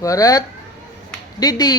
परत दीदी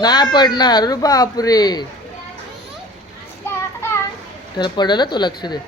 नाही पडणार रे बापरे. त्याला पडलं तो लक्ष दे.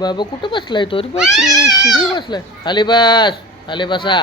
बाबा कुठं बसलाय तो रे बापरे. शिडी बसलाय. खाली बस. खाली बसा.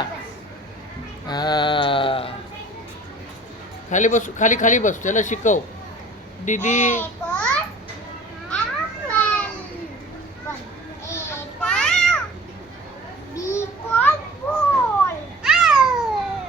खाली बस. खाली खाली बस. त्याला शिकव दीदी.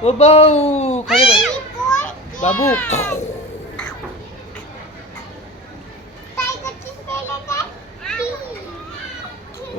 ओ बाऊ खाली बस बाबू.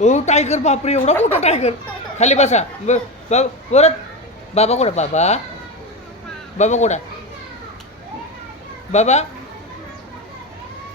ओ टायगर बापरे एवढा मोठा टायगर. खाली बसा. परत बाबा कुठं बाबा. बाबा कुठं बाबा.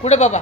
कुठं बाबा.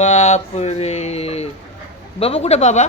बापरे बाबा कुठं बाबा.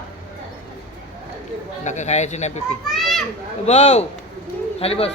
नका खायची नाही पिपी. भाऊ खाली बस.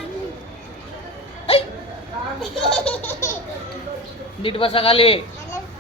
नीट बसा खाली.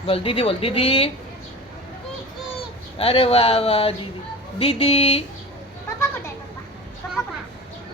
बोल दीदी. बोल दीदी. अरे वा वा दीदी. दीदी.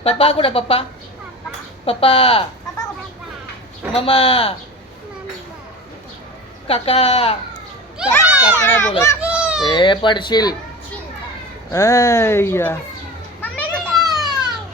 पप्पा कुठे पप्पा. पप्पा. मम्मा. काका. काका नाही बोलत. हे पडशील. अय्या.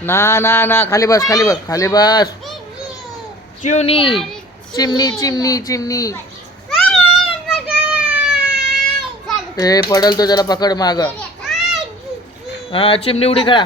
ना ना ना खाली बस. खाली बस. खाली बस. चिमणी. चिमणी चिमणी चिमणी. हे पडल तो. त्याला पकड माग. हा चिमणी उडी खेळा.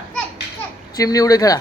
चिमणी उडी खेळा.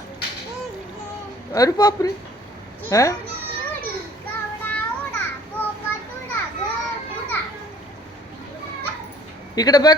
अरे बापरे. हा इकडे बघ.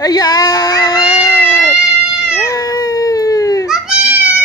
अय्या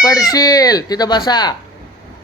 पडशील. तिथं बसा.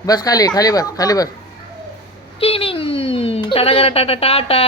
बस खाली. खाली बस. खाली बस. टिनिंग टाटा करा. टाटा टाटा.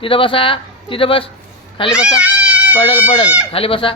तिथं बसा. तिथं बस. खाली बसा. पडल पडल. खाली बसा.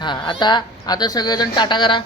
हां आता आता सगळेजण टाटा करा.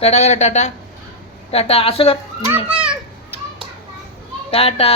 टाटा करा. टाटा टाटा असं कर. टाटा.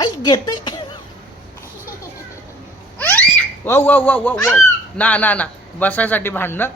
आई घेते. वा वा वा वा वा. ना ना ना बसायसाठी भांडणं.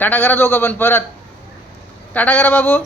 टाटा करा दोघं पण परत. टाटा करा बाबू.